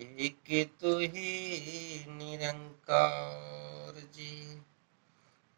एक तो ही निरंकार जी।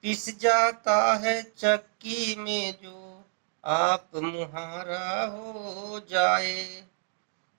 पिस जाता है चक्की में जो आप मुहारा हो जाए,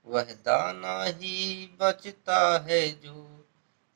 वह दाना ही बचता है जो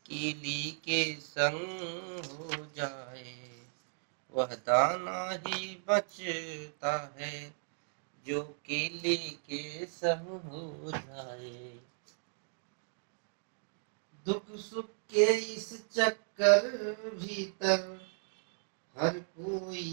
कीली के संग हो जाए। वह दाना ही बचता है जो कीली के संग हो जाए। दुख सुख के इस चक्कर भीतर हर कोई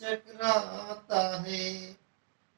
चकराता है।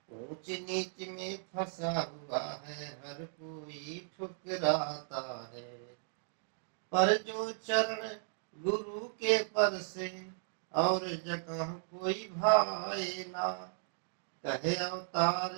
ऊंच नीच में फंसा हुआ है, हर कोई ठुकराता है। पर जो चरण गुरु के पर से और जगह कोई भाए ना, कहे अवतार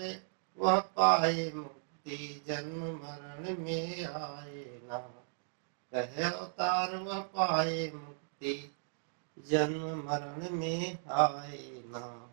वह पाए मुक्ति, जन्म मरण में आए ना। कहे अवतार वह पाए मुक्ति, जन्म मरण में आए ना।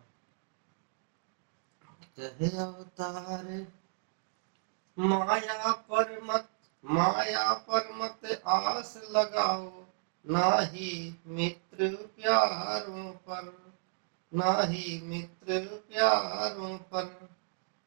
कहे अवतार माया पर मत आस लगाओ, ना ही मित्र प्यारों पर, ना ही मित्र प्यारों पर।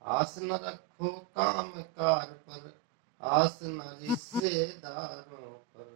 आस न रखो काम कार पर, आस न रिश्तेदारों पर।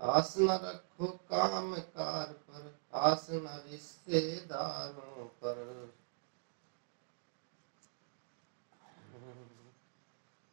आस न रखो काम कार पर, आस न रिश्तेदारों पर।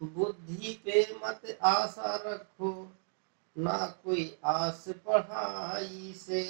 बुद्धि पे मत आशा रखो, ना कोई आस पढ़ाई से।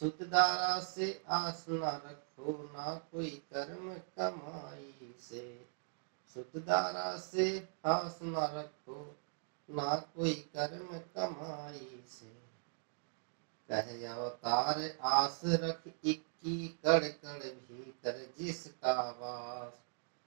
सुतदारा से आस न रखो, ना कोई कर्म कमाई से। सुतदारा से आस न रखो, ना कोई कर्म कमाई से। कहे अवतार आस रख इक्की कड़ कड़ भीतर जिसका वास।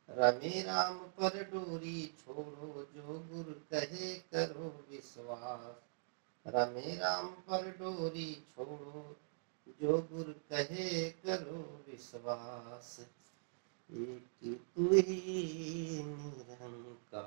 रमे राम पर डोरी छोड़ो, जो गुरु कहे करो विश्वास। रमे राम पर डोरी छोड़ो, जो गुरु कहे करो विश्वास। एक तू ही निरंकार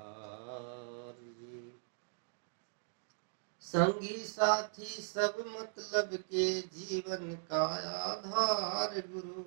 जी। संगी साथी सब मतलब के, जीवन का आधार गुरु।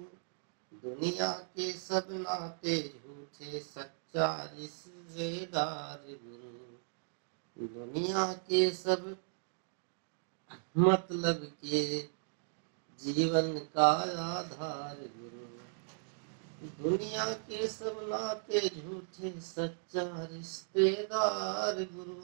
दुनिया के सब नाते झूठे, सच्चा रिश्तेदार गुरु। दुनिया के सब मतलब के, जीवन का आधार गुरु। दुनिया के सब नाते झूठे, सच्चा रिश्तेदार गुरु।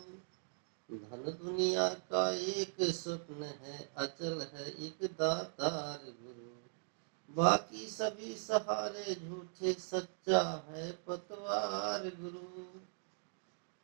धन दुनिया का एक स्वप्न है, अचल है एक दातार गुरु। बाकी सभी सहारे झूठे, सच्चा है पतवार गुरु।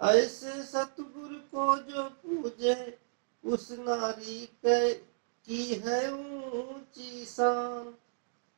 ऐसे सतगुरु को जो पूजे, उस नारी की है ऊंची शान।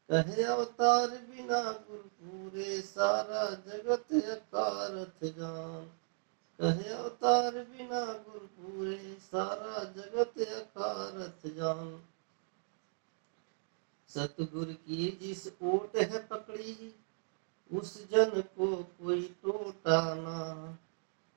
कहे अवतार बिना गुरु पूरे, सारा जगत अकारथ जान। कहे अवतार बिना गुरु पूरे, सारा जगत अकारथ जान। सतगुरु की जिस ओट है पकड़ी, उस जन को कोई टोटा ना।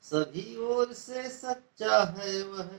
सभी ओर से सच्चा है वह,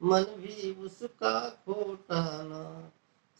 मन भी उसका खोटा ना।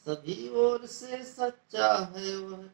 सभी ओर से सच्चा है वह,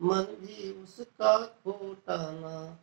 मन भी उसका खोटा ना।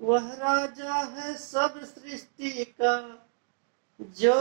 वह राजा है सब सृष्टि का, जो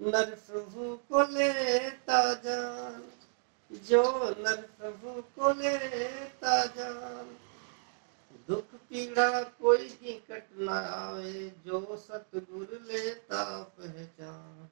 नर प्रभु को लेता जान। जो नर प्रभु को लेता जान। दुख पीड़ा कोई निकट न आवे, जो सतगुरु लेता पहचान।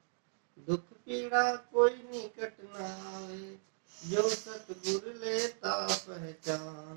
दुख पीड़ा कोई निकट न आवे, जो सतगुरु लेता पहचान।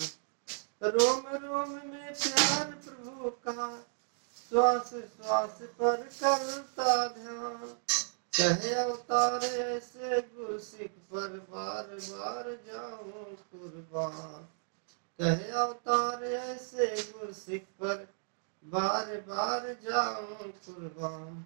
रोम रोम में प्यार प्रभु का, श्वास श्वास पर करता ध्यान। कहे अवतार ऐसे गुरु सिख पर, बार बार जाऊं कुर्बान। कहे अवतार ऐसे गुरु सिख पर, बार बार जाऊं कुर्बान।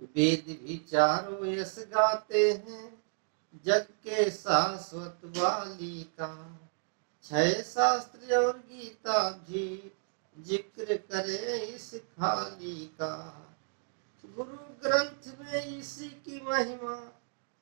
वेद भी चारों यश गाते हैं, जग के शाश्वत वाली का। 6 शास्त्र और गीता भी जिक्र करे इस खाली का। गुरु ग्रंथ में इसी की महिमा,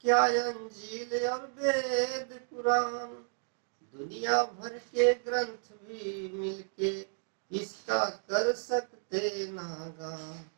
क्या अंजील और वेद कुरान। दुनिया भर के ग्रंथ भी मिलके इसका कर सकते नागान।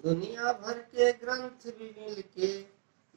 दुनिया भर के ग्रंथ भी मिलके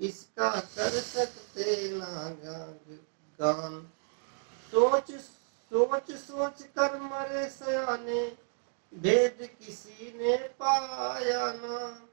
इसका कर सकते नागान। सोच सोच सोच कर मरे सयाने, भेद किसी ने पाया ना।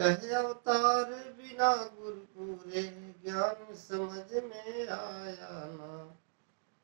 कहे अवतार बिना गुरु पूरे, ज्ञान समझ में आया ना।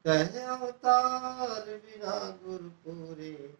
कहे अवतार बिना गुरु पूरे,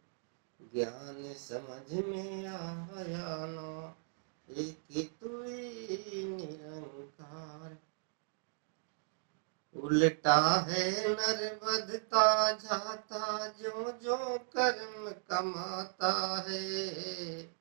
ज्ञान समझ में आया ना। एक तू ही निरंकार। उल्टा है नर बधता जाता, जो जो कर्म कमाता है।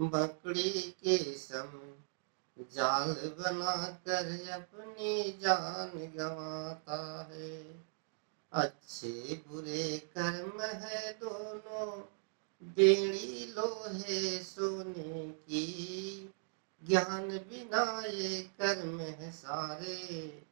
बकरी के सम जाल बना कर अपनी जान गंवाता है। अच्छे बुरे कर्म है दोनों, बेड़ी लोहे सोने की। ज्ञान बिना ये कर्म है सारे,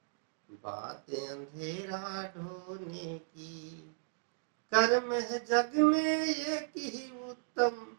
बातें अंधेरा ढोने की। कर्म है जग में एक ही उत्तम,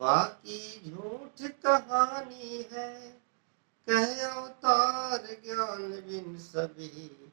बाकी झूठ कहानी है। कहे अवतार ज्ञान बिन सभी,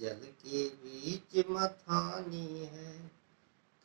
जल के बीच मथानी है।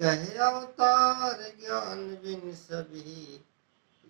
कहे अवतार ज्ञान बिन सभी,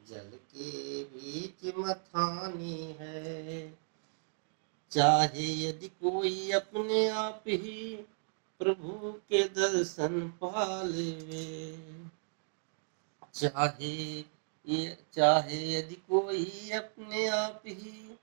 जल के बीच मथानी है। चाहे यदि कोई अपने आप ही प्रभु के दर्शन पा लेवे। चाहे यदि कोई अपने आप ही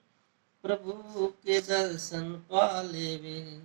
प्रभु के दर्शन पा लेवे।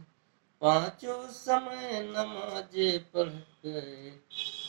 पांचों समय नमाजे पढ़ के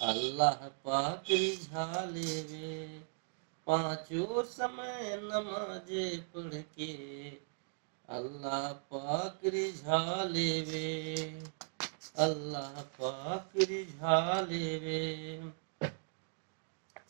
अल्लाह पाक रिझा लेवे। पांचों समय नमाजे पढ़ के अल्लाह पाक रिझा लेवे। अल्लाह पाक रिझा लेवे।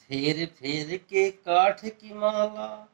फेर फेर के काठ की माला,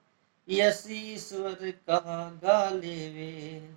यस ईश्वर कहा गा लेवे।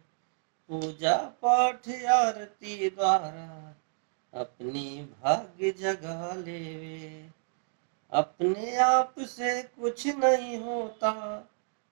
पूजा पाठ आरती द्वारा अपनी भाग्य जगा लेवे। अपने आप से कुछ नहीं होता,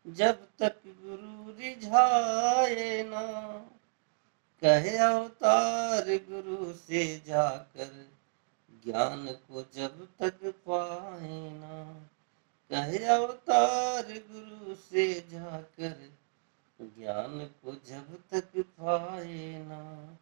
जब तक गुरु रिझाए ना। कहे अवतार गुरु से जाकर, ज्ञान को जब तक पाए ना। कहे अवतार गुरु से जाकर, ज्ञान को जब तक पाए ना।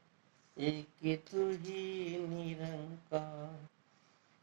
एक तू ही निरंकार।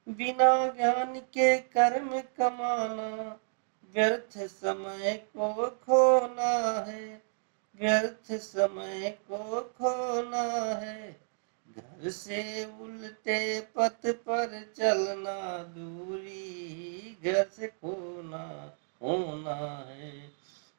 बिना ज्ञान के कर्म कमाना, व्यर्थ समय को खोना है। व्यर्थ समय को खोना है। घर से उल्टे पथ पर चलना, दूरी घर से खोना होना है।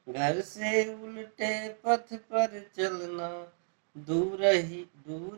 घर से उल्टे पथ पर चलना, दूर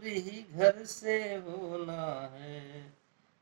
ही घर से होना है।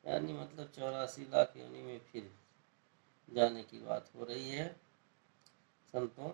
यानी मतलब 84 लाख योनि में फिर जाने की बात हो रही है संतों।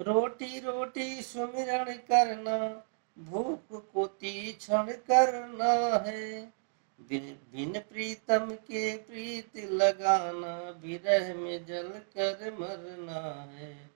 रोटी रोटी सुमिरन करना, भूख को तीक्षण करना है। बिन प्रीतम के प्रीत लगाना, विरह में जल कर मरना है।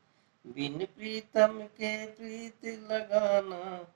बिन प्रीतम के प्रीत लगाना,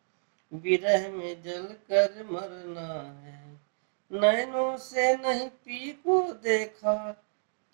विरह में जल कर मरना है। नैनों से नहीं पी को देखा,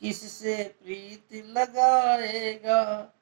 किससे प्रीत लगाएगा।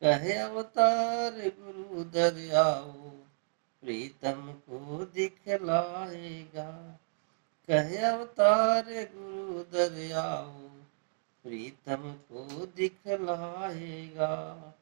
कहे अवतार गुरु दरियाओ, प्रीतम को दिखलाएगा। कहे अवतार गुरु दरियाओ, प्रीतम को दिखलाएगा।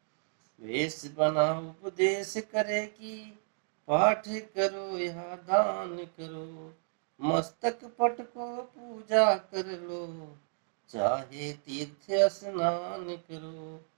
वेश बना उपदेश करे कि, पाठ करो या दान करो। मस्तक पट को पूजा कर लो, चाहे तीर्थ स्नान करो।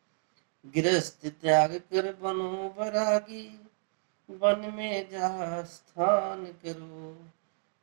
गृहस्थ त्याग कर बनो बैरागी, वन में जा स्थान करो।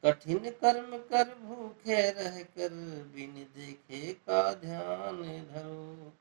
कठिन कर्म कर भूखे रह कर, बिन देखे का ध्यान धरो।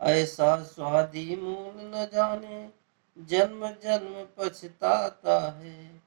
ऐसा स्वादी मूल न जाने, जन्म जन्म पछताता है।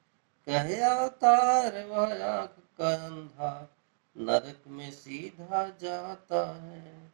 कहे अवतार वह आँख का अंधा, नरक में सीधा जाता है।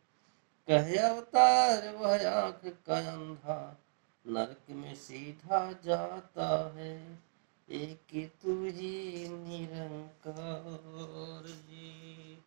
कहे अवतार वह आँख का अंधा, नरक में सीधा जाता है। एक तू ही निरंकार जी।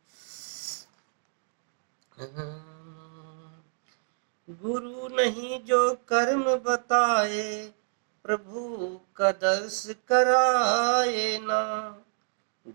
गुरु नहीं जो कर्म बताए, प्रभु का दर्श कराए ना।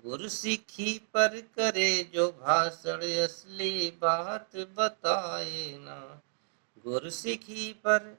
गुरु सिखी पर करे जो भाषण, असली बात बताए ना। गुरु सिखी पर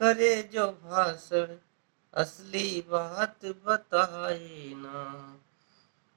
करे जो भाषण, असली बात बताए ना।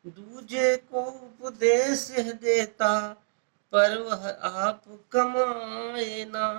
दूजे को उपदेश देता, पर वह आप कमाए ना।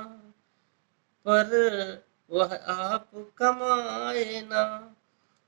पर वह आप कमाए ना।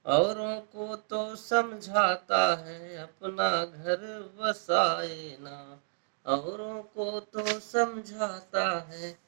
औरों को तो समझाता है, अपना घर बसाए ना। औरों को तो समझाता है,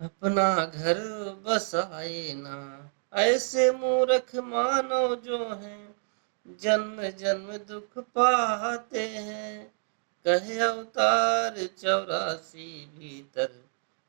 अपना घर बसाए ना। ऐसे मूर्ख मानव जो हैं, जन्म जन्म दुख पाते हैं। कहे अवतार 84 भीतर,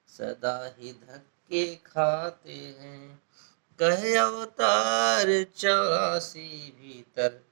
सदा ही धक्के खाते हैं। कहे अवतार 84 भीतर,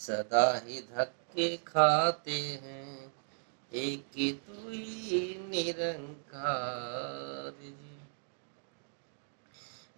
सदा ही धक्के खाते हैं। एक तू ही निरंकार जी।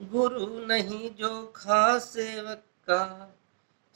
गुरु नहीं जो खास सेवक का,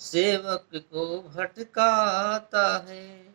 सेवक को भटकाता है।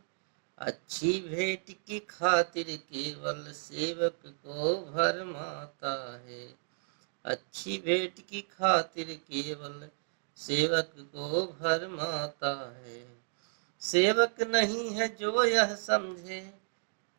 अच्छी भेंट की खातिर केवल सेवक को भरमाता है। अच्छी भेंट की खातिर केवल सेवक को भरमाता है। सेवक नहीं है जो यह समझे,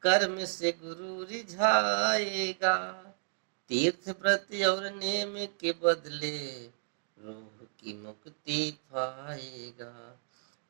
कर्म से गुरु रिझाएगा। तीर्थ व्रत और नेम के बदले, रूह की मुक्ति पाएगा।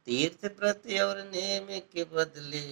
तीर्थ व्रत और नेम के बदले,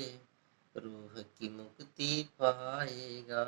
रूह की मुक्ति पाएगा।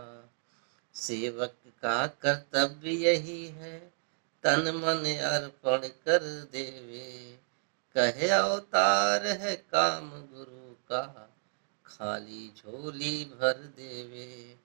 सेवक का कर्तव्य यही है, तन मन अर्पण कर देवे। कहे अवतार है काम गुरु का, खाली झोली भर देवे।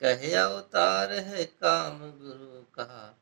कहे अवतार है काम गुरु का,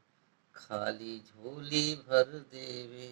खाली झोली भर देवे।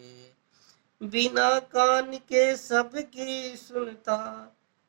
बिना कान के सबकी सुनता,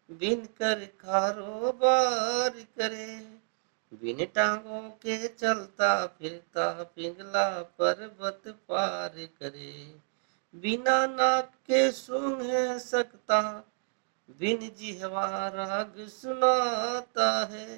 बिन कर कारोबार करे। बिन टांगों के चलता फिरता, पिंगला पर्वत पार करे। बिना नाक के सूंघ सकता, बिन जिह्वा राग सुनाता है।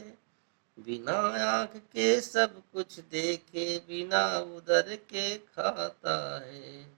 बिना आँख के सब कुछ देखे, बिना उदर के खाता है।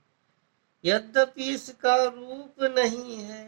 यद्यपि इसका रूप नहीं है,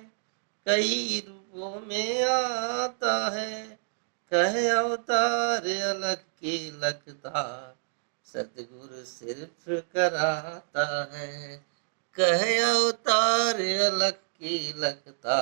कई रूपों में आता है। कहे अवतार अलग की लगता, सतगुरु सिर्फ कराता है। कहे अवतार अलग की लगता,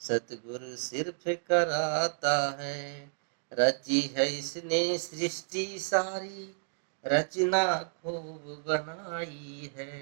सतगुरु सिर्फ कराता है। रची है इसने सृष्टि सारी, रचना खूब बनाई है।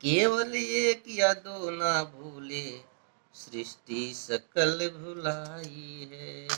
केवल एक या दो ना भूले, सृष्टि सकल भुलाई है।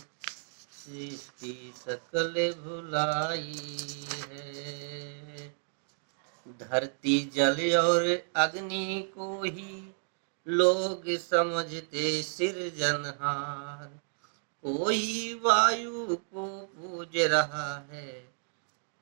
सृष्टि सकल भुलाई है। धरती जल और अग्नि को ही लोग समझते सिरजनहार। कोई वायु को पूज रहा है,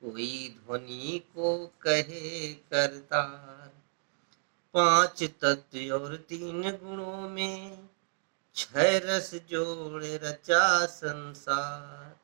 कोई ध्वनि को कहे करतार। 5 तत्व और 3 गुणों में, 6 रस जोड़ रचा संसार।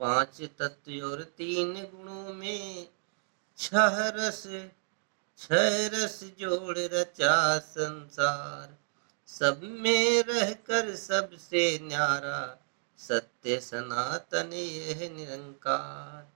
5 तत्व और 3 गुणों में, 6 रस जोड़ रचा संसार। सब में रहकर सबसे न्यारा, सत्य सनातन यह निरंकार।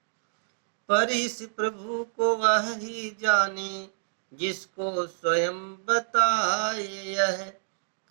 पर इस प्रभु को वह ही जाने, जिसको स्वयं बताए यह,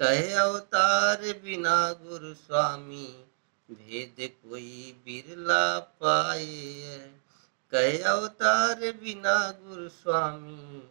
कहे अवतार बिना गुरु स्वामी, भेद कोई बिरला पाए यह, कहे अवतार बिना गुरु स्वामी,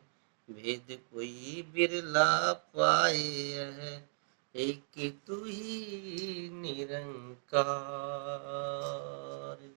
भेद कोई बिरला पाए यह। एक तू